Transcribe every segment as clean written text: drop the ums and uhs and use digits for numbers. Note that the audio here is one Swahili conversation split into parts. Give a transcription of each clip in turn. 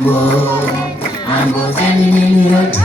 Mambo zeni nini yote.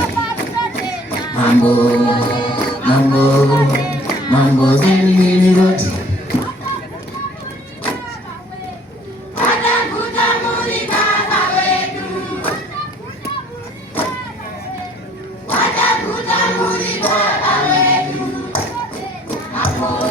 Mambo zeni nini yote.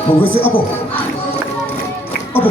Mongeze hapo. Hapo.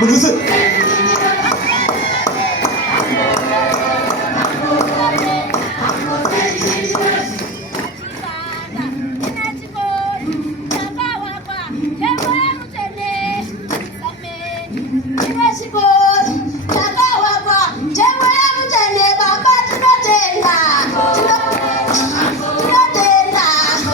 Mongeze.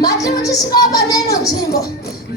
Mati muchisikoba neno nzvimbo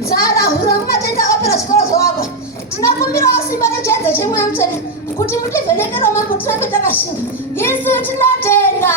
dzara hura mumatenda opera chikoro zvawakwa tinakumbira simba nechedza chemweya mutsvene kuti mutivhenekero mambo tirambe takashinga. Yesu tinotenda.